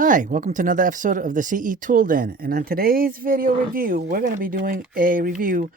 Hi, welcome to another episode of the CE Tool Den. And on today's video review, we're going to be doing a review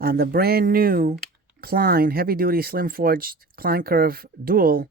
on the brand new Klein Heavy Duty Slim Forged Klein Curve Dual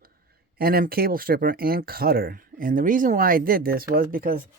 NM Cable Stripper and Cutter. And the reason why I did this was because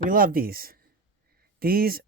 we love these. These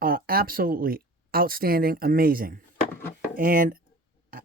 are absolutely outstanding, amazing. And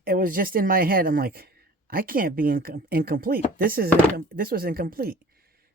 it was just in my head, I'm like, I can't be incomplete. This was incomplete.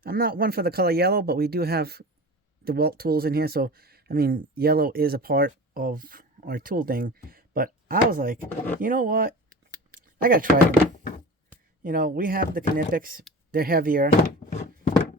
I'm not one for the color yellow, but we do have DeWalt tools in here. So, I mean, yellow is a part of our tool thing. But I was like, you know what? I got to try them. You know, we have the Knipex. They're heavier.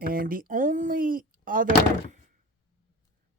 And the only other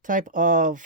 type of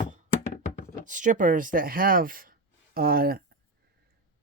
strippers that have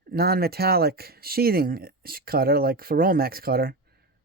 non-metallic sheathing cutter, like for Romex cutter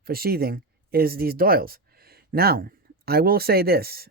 for sheathing, is these Doyles. Now, I will say this.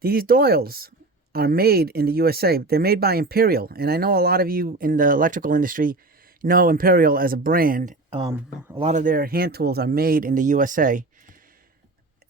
These Doyles are made in the USA. They're made by Imperial. And I know a lot of you in the electrical industry know Imperial as a brand. A lot of their hand tools are made in the USA.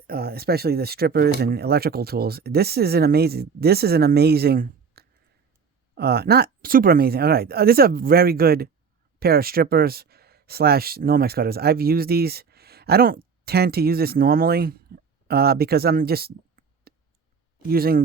Especially the strippers and electrical tools. This is an amazing, not super amazing. All right. This is a very good pair of strippers / Nomex cutters. I've used these. I don't tend to use this normally because I'm just using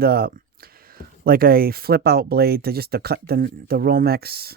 like a flip out blade to cut the Romex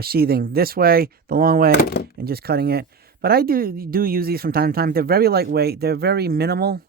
sheathing this way, the long way, and just cutting it. But I do use these from time to time. They're very lightweight. They're very minimal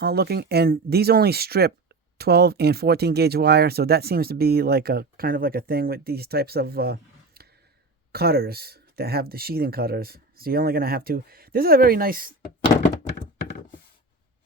looking, and these only strip 12 and 14 gauge wire, so that seems to be like a kind of like a thing with these types of cutters that have the sheathing cutters. So you're only going to have two. This is a very nice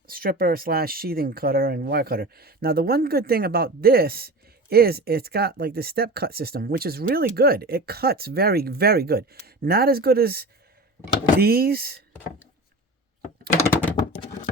stripper / sheathing cutter and wire cutter. Now, the one good thing about this is it's got like the step cut system, which is really good. It cuts very, very good. Not as good as these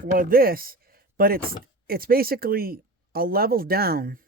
or this, but it's basically a level down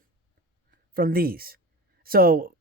from these. So,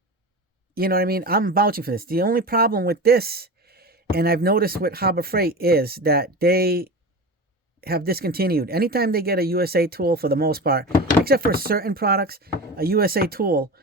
you know what I mean? I'm vouching for this. The only problem with this, and I've noticed with Harbor Freight, is that they have discontinued. Anytime they get a USA tool, for the most part, except for certain products, a USA tool,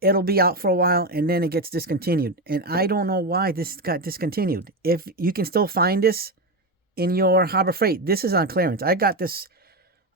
it'll be out for a while and then it gets discontinued. And I don't know why this got discontinued. If you can still find this in your Harbor Freight, this is on clearance. I got this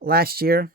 last year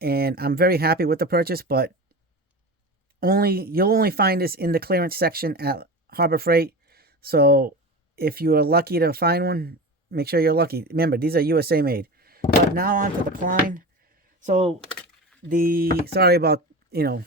and I'm very happy with the purchase, but you'll only find this in the clearance section at Harbor Freight. So if you are lucky to find one, make sure you're lucky. Remember, these are USA made. But now on to the Klein. So sorry about, the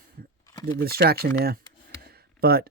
distraction there. But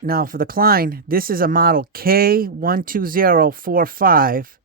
now for the Klein, this is a model K12045.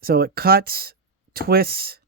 So it cuts, twists,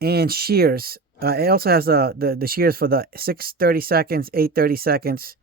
and shears. It also has the shears for the 630 seconds, 830 seconds.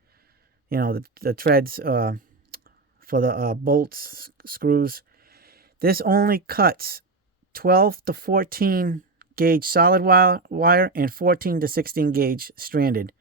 The threads for the bolts, screws. This only cuts 12 to 14 gauge solid wire and 14 to 16 gauge stranded.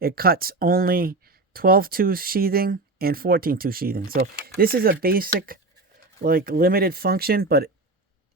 It cuts only 12-2 sheathing and 14-2 sheathing. So this is a basic, like, limited function, but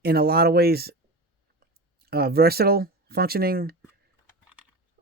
in a lot of ways versatile functioning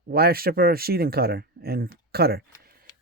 wire stripper, sheathing cutter, and cutter.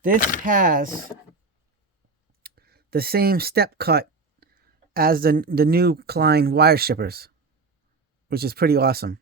This has the same step cut as the new Klein wire strippers, which is pretty awesome.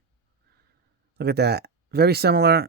Look at that. Very similar.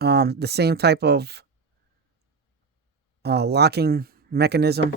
The same type of locking mechanism.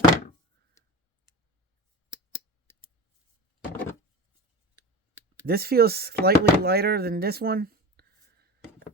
This feels slightly lighter than this one,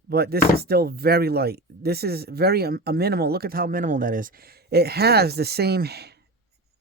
but this is still very light. This is very minimal. Look at how minimal that is. It has the same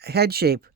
head shape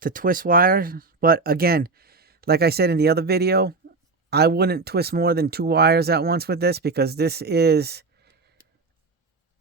to twist wire, but again, like I said in the other video, I wouldn't twist more than 2 wires at once with this because this is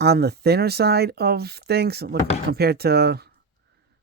on the thinner side of things. Look, compared to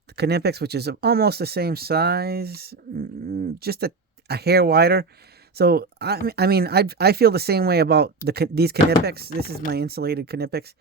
the Knipex, which is almost the same size, just a hair wider. So I mean, I feel the same way about these Knipex. This is my insulated Knipex.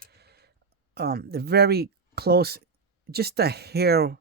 They're very close, just a hair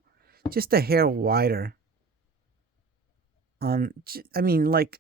just a hair wider. I mean, like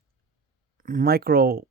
micro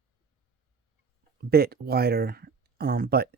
bit wider. But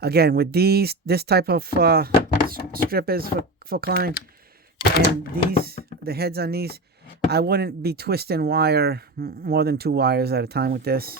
again, with this type of strippers for Klein, and the heads on these, I wouldn't be twisting wire more than 2 wires at a time with this.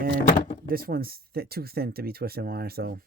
And this one's too thin to be twisting wire, so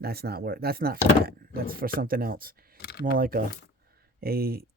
that's not for that. That's for something else, more like a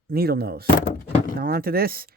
needle nose. Now onto this.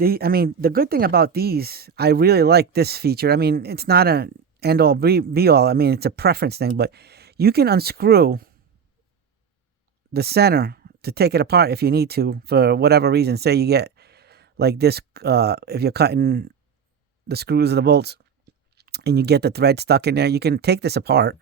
I mean, the good thing about these, I really like this feature. I mean, it's not an end all be all. I mean, it's a preference thing, but you can unscrew the center to take it apart if you need to for whatever reason. Say you get like this, if you're cutting the screws or the bolts and you get the thread stuck in there, you can take this apart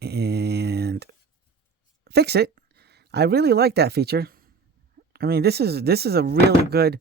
and fix it. I really like that feature. I mean, this is a really good,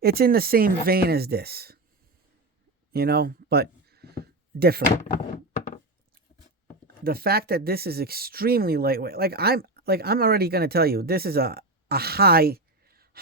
it's in the same vein as this, you know, but different. The fact that this is extremely lightweight, I'm already going to tell you, this is a high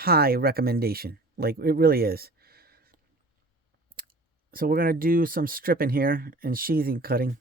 recommendation. Like, it really is. So we're going to do some stripping here and sheathing cutting.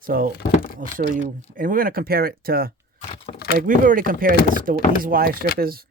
So I'll show you, and we're going to compare it to, like, we've already compared these wire strippers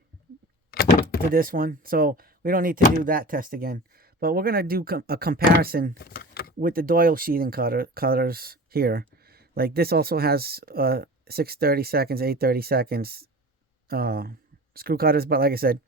to this one, so we don't need to do that test again. But we're going to do a comparison with the Doyle sheathing cutters here. Like, this also has 630 seconds, 830 seconds screw cutters, but like I said,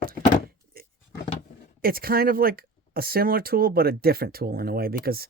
it's kind of like a similar tool, but a different tool in a way, because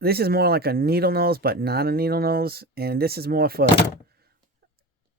this is more like a needle nose, but not a needle nose, and this is more for,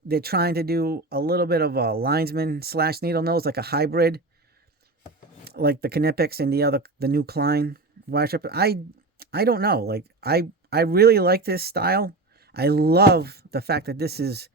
they're trying to do a little bit of a linesman / needle nose, like a hybrid, like the Knipex and the new Klein wire stripper. I don't know. Like, I really like this style. I love the fact that this is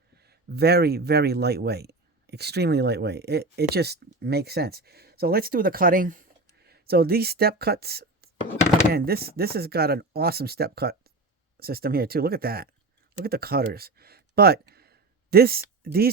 very, very lightweight, extremely lightweight. It just makes sense. So let's do the cutting. So these step cuts, again, this has got an awesome step cut system here too. Look at that. Look at the cutters. But these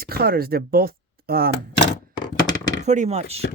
cutters, they're both pretty much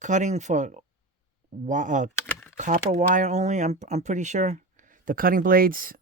cutting for copper wire only. I'm pretty sure. The cutting blades,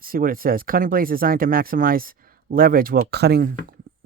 see what it says. Cutting blades designed to maximize leverage while cutting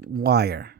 wire.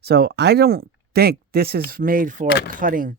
So I don't think this is made for cutting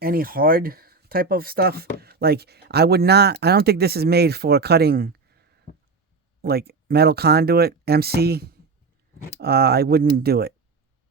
any hard type of stuff. Like, I don't think this is made for cutting like metal conduit, MC. I wouldn't do it.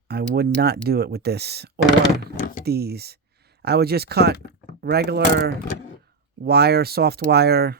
I would not do it with this or these. I would just cut regular wire, soft wire,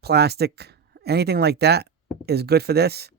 plastic, anything like that is good for this.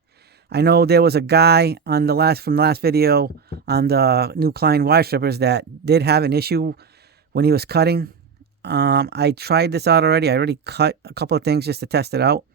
I know there was a guy on from the last video on the new Klein wire strippers that did have an issue when he was cutting. I tried this out already. I already cut a couple of things just to test it out,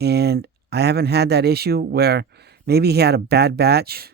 and I haven't had that issue where maybe he had a bad batch.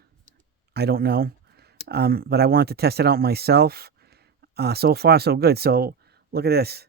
I don't know. But I wanted to test it out myself. So far, so good. So look at this.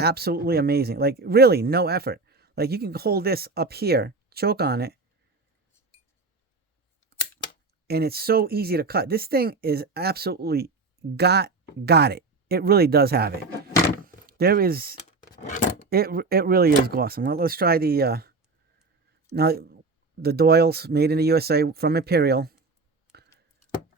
Absolutely amazing. Like, really, no effort. Like, you can hold this up here, choke on it, and it's so easy to cut. This thing is absolutely got it. It really does have it. It really is awesome. Let's try the now the Doyle's made in the USA from Imperial.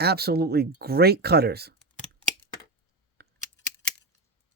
Absolutely great cutters.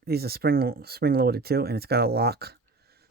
These are spring loaded too, and it's got a lock.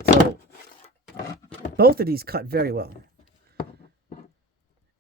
So both of these cut very well.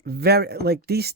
Very, like, this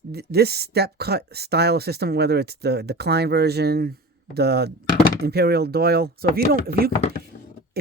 step cut style system, whether it's the Klein version, the Imperial Doyle. So if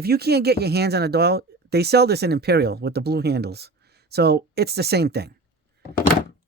you can't get your hands on a Doyle, they sell this in Imperial with the blue handles. So it's the same thing.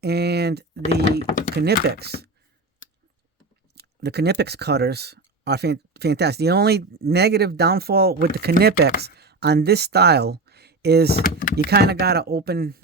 And the Knipex cutters are fantastic. The only negative downfall with the Knipex on this style is you kind of got to open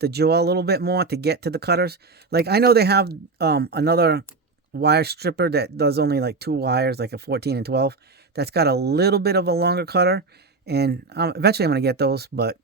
the jaw a little bit more to get to the cutters. Like, I know they have another wire stripper that does only like 2 wires, like a 14 and 12. That's got a little bit of a longer cutter, and eventually I'm going to get those, but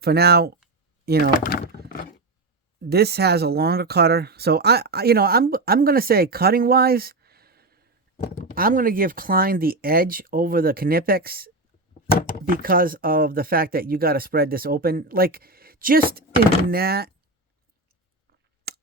for now, you know, this has a longer cutter. So I'm going to say cutting wise, I'm going to give Klein the edge over the Knipex because of the fact that you got to spread this open. Like, just in that,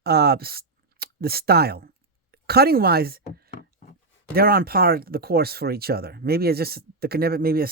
the style. Cutting wise, they're on par the course for each other. Maybe it's just the Knipex, maybe a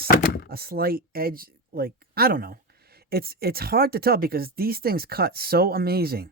slight edge. Like, I don't know. It's hard to tell because these things cut so amazing.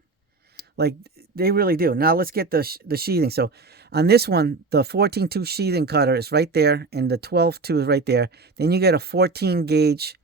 Like, they really do. Now let's get the sheathing. So on this one, the 14-2 sheathing cutter is right there, and the 12-2 is right there. Then you get a 14 gauge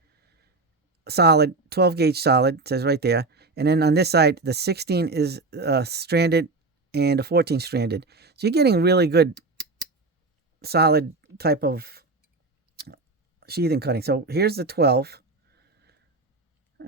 solid, 12 gauge solid, it says right there. And then on this side, the 16 is stranded and a 14 stranded. So you're getting really good solid type of sheathing cutting. So here's the 12.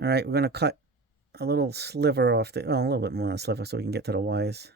All right, we're going to cut a little sliver off a little bit more than a sliver so we can get to the wires.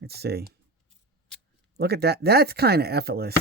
Let's see. Look at that. That's kind of effortless.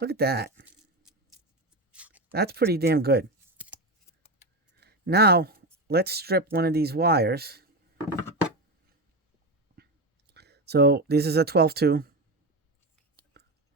Look at that. That's pretty damn good. Now, let's strip one of these wires. So, this is a 12-2.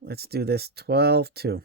Let's do this 12-2.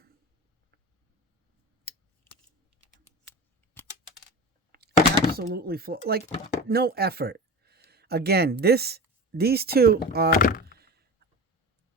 Absolutely full, like no effort. Again, these two are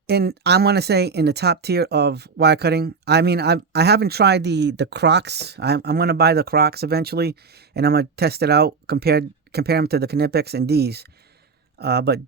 I'm gonna say in the top tier of wire cutting. I mean, I haven't tried the Crocs. I'm gonna buy the Crocs eventually, and I'm gonna test it out, compare them to the Knipex and these. But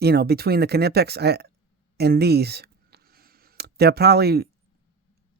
you know, between the Knipex and these, they're probably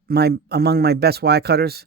among my best wire cutters.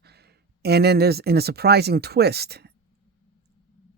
And then there's, in a surprising twist,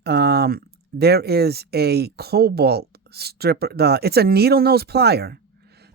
there is a cobalt stripper. It's a needle nose plier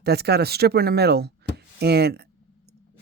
that's got a stripper in the middle, and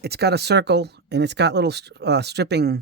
it's got a circle, and it's got little stripper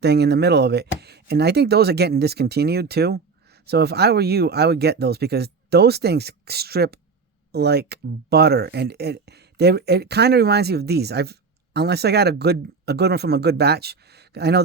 thing in the middle of it. And I think those are getting discontinued too. So if I were you, I would get those because those things strip like butter, and it kind of reminds me of these. Unless I got a good one from a good batch. I know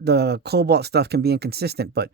the cobalt stuff can be inconsistent, but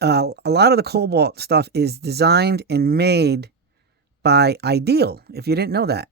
a lot of the cobalt stuff is designed and made by Ideal, if you didn't know that.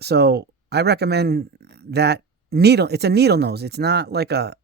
So I recommend that needle. It's a needle nose. It's not like a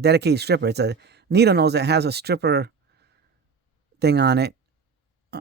dedicated stripper. It's a needle nose that has a stripper thing on it.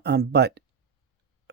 But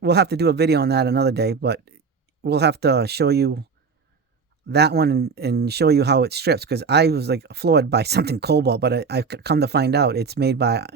we'll have to do a video on that another day, but we'll have to show you that one and show you how it strips, because I was like floored by something cobalt, but I come to find out it's made by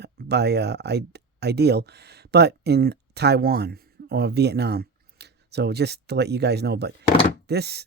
Ideal, but in Taiwan or Vietnam. So just to let you guys know, but this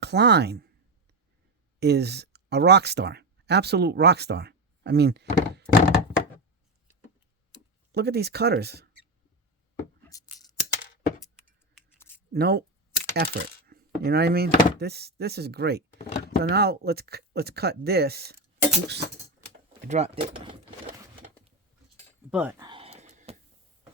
Klein is a rock star, absolute rock star. I mean, look at these cutters. No effort. You know what I mean? This is great. So now let's cut this. Oops, I dropped it. But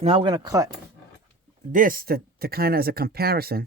now we're gonna cut this to kind of as a comparison.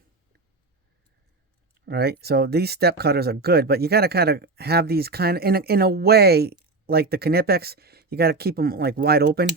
Right? So these step cutters are good, but you gotta kind of have these kind of in a way like the Knipex. You gotta keep them like wide open.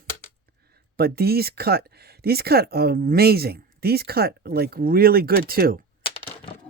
But these cut are amazing. These cut like really good too.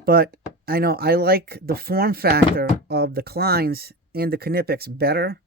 But I know I like the form factor of the Kleins and the Knipex better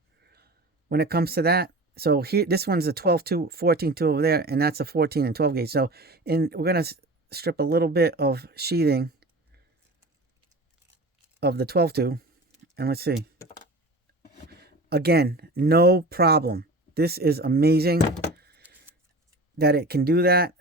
when it comes to that. So here, this one's a 12-2, 14-2 over there, and that's a 14 and 12 gauge. So we're going to strip a little bit of sheathing of the 12-2, and let's see. Again, no problem. This is amazing that it can do that.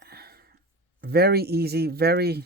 Very easy, very...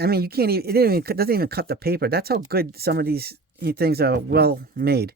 I mean, you can't even... It doesn't even cut the paper. That's how good some of these things are well made.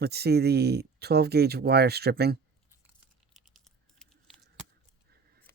Let's see the 12 gauge wire stripping.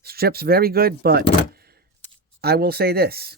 Strips very good, but I will say this.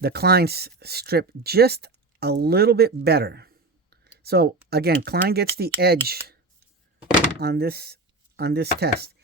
the Klein strip just a little bit better. So again, Klein gets the edge on this test.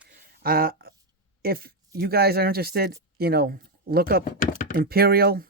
If you guys are interested, you know, look up Imperial.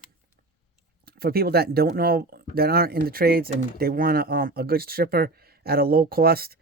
For people that don't know, that aren't in the trades, and they want a good stripper at a low cost,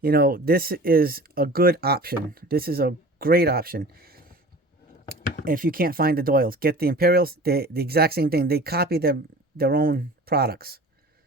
you know, this is a good option. This is a great option. If you can't find the Doyles, get the Imperials. The exact same thing. They copy their own products,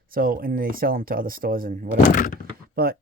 so, and they sell them to other stores and whatever. But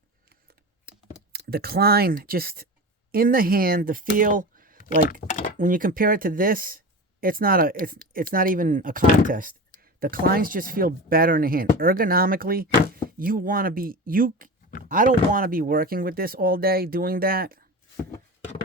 the Klein, just in the hand, the feel, like when you compare it to this, it's not even a contest. The Kleins just feel better in the hand. Ergonomically, I don't want to be working with this all day doing that.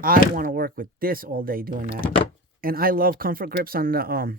I want to work with this all day doing that. And I love comfort grips on the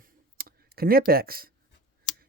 Knipex.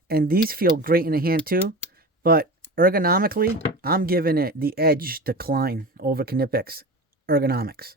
And these feel great in the hand too. But ergonomically, I'm giving it the edge to Klein over Knipex ergonomics.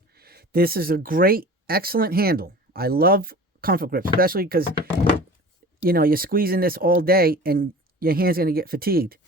This is a great, excellent handle. I love comfort grips, especially because, you know, you're squeezing this all day and your hand's going to get fatigued.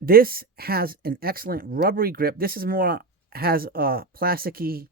This has an excellent rubbery grip. This is more, has a plasticky,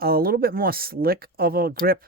a little bit more slick of a grip.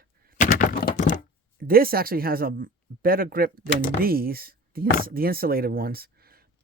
This actually has a better grip than these, the insulated ones.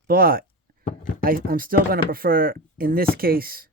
But I'm still going to prefer, in this case,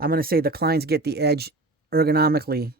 I'm going to say the Kleins get the edge ergonomically.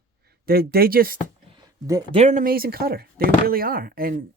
They're an amazing cutter. They really are. And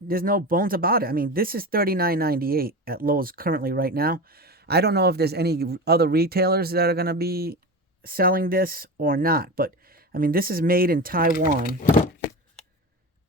there's no bones about it. I mean, this is $39.98 at Lowe's currently right now. I don't know if there's any other retailers that are going to be selling this or not. But, I mean, this is made in Taiwan.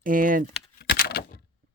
And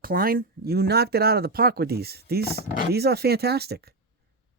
Klein, you knocked it out of the park with these. These are fantastic.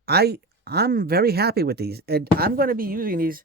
I'm very happy with these. And I'm going to be using these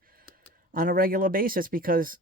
on a regular basis because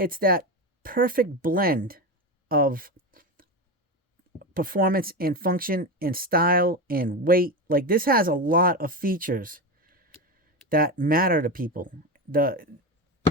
it's that perfect blend of performance and function and style and weight. Like, this has a lot of features that matter to people.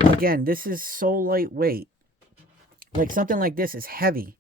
Again, this is so lightweight. Like, something like this is heavier.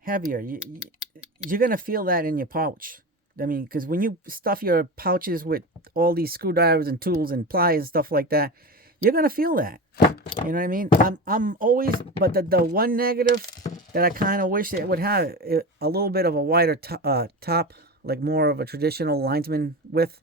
You're gonna feel that in your pouch. I mean, because when you stuff your pouches with all these screwdrivers and tools and pliers and stuff like that, you're gonna feel that. You know what I mean? I'm always, but the one negative that I kind of wish it would have a little bit of a wider top, like more of a traditional linesman width,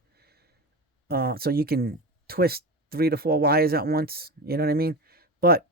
so you can twist 3 to 4 wires at once. You know what I mean? But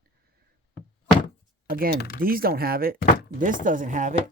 again, these don't have it. This doesn't have it.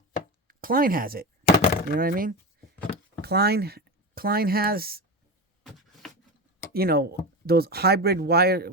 Klein has it. You know what I mean? Klein has, you know, those hybrid wire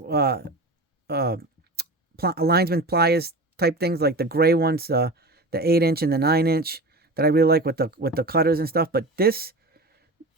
alignment pliers type things, like the gray ones, the 8-inch and the 9-inch that I really like with the cutters and stuff. But this,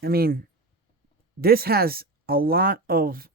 I mean, this has a lot of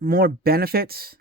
more benefits.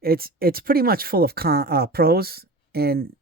It's pretty much full of pros and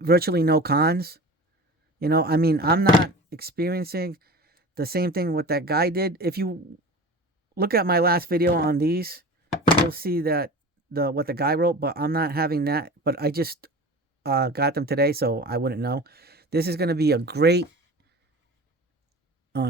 virtually no cons. You know, I mean, I'm not experiencing the same thing what that guy did. If you look at my last video on these, you'll see that what the guy wrote, but I'm not having that. But I just got them today, so I wouldn't know. This is going to be a great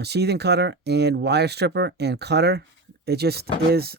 sheathing cutter and wire stripper and cutter. It just is.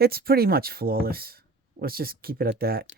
It's pretty much flawless. Let's just keep it at that.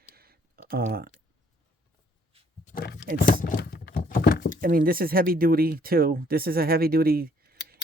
I mean, this is heavy duty too. This is a heavy duty,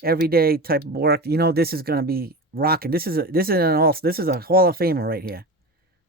everyday type of work. You know, this is gonna be rocking. This is a Hall of Famer right here.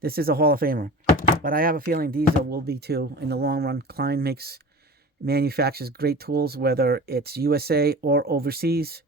This is a Hall of Famer. But I have a feeling these will be too in the long run. Klein manufactures great tools, whether it's USA or overseas.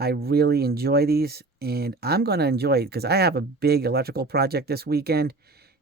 I really enjoy these, and I'm going to enjoy it because I have a big electrical project this weekend,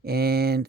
and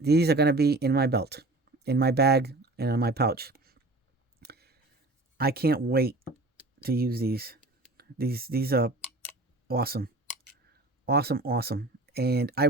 these are going to be in my belt, in my bag, and in my pouch. I can't wait to use these. These are awesome. Awesome. And I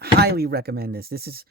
highly recommend this.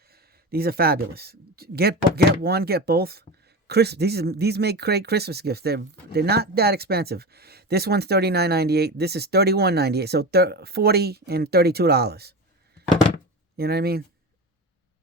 These are fabulous. Get one, get both. These make great Christmas gifts. They're not that expensive. This one's $39.98. This is $31.98. So $40 and $32. You know what I mean?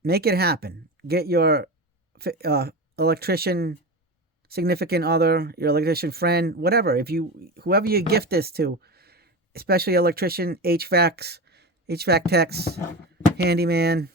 Make it happen. Get your electrician significant other, your electrician friend, whatever. If you, whoever you gift this to, especially electrician, HVAC techs, handyman,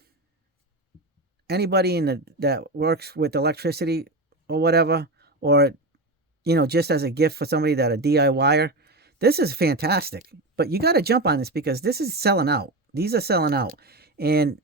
anybody in the that works with electricity or whatever, or just as a gift for somebody that a DIYer. This is fantastic. But you got to jump on this because this is selling out. These are selling out, and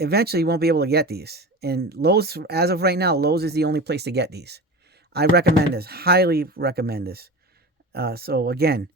eventually you won't be able to get these. And Lowe's, as of right now, Lowe's is the only place to get these. I recommend this. Highly recommend this. So again,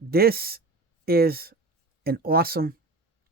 this is an awesome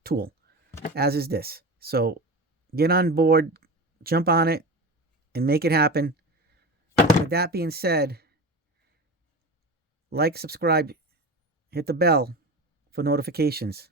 tool, as is this. So get on board, jump on it, and make it happen. With that being said, like, subscribe, hit the bell for notifications.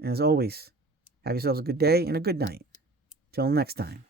And as always, have yourselves a good day and a good night. Till next time.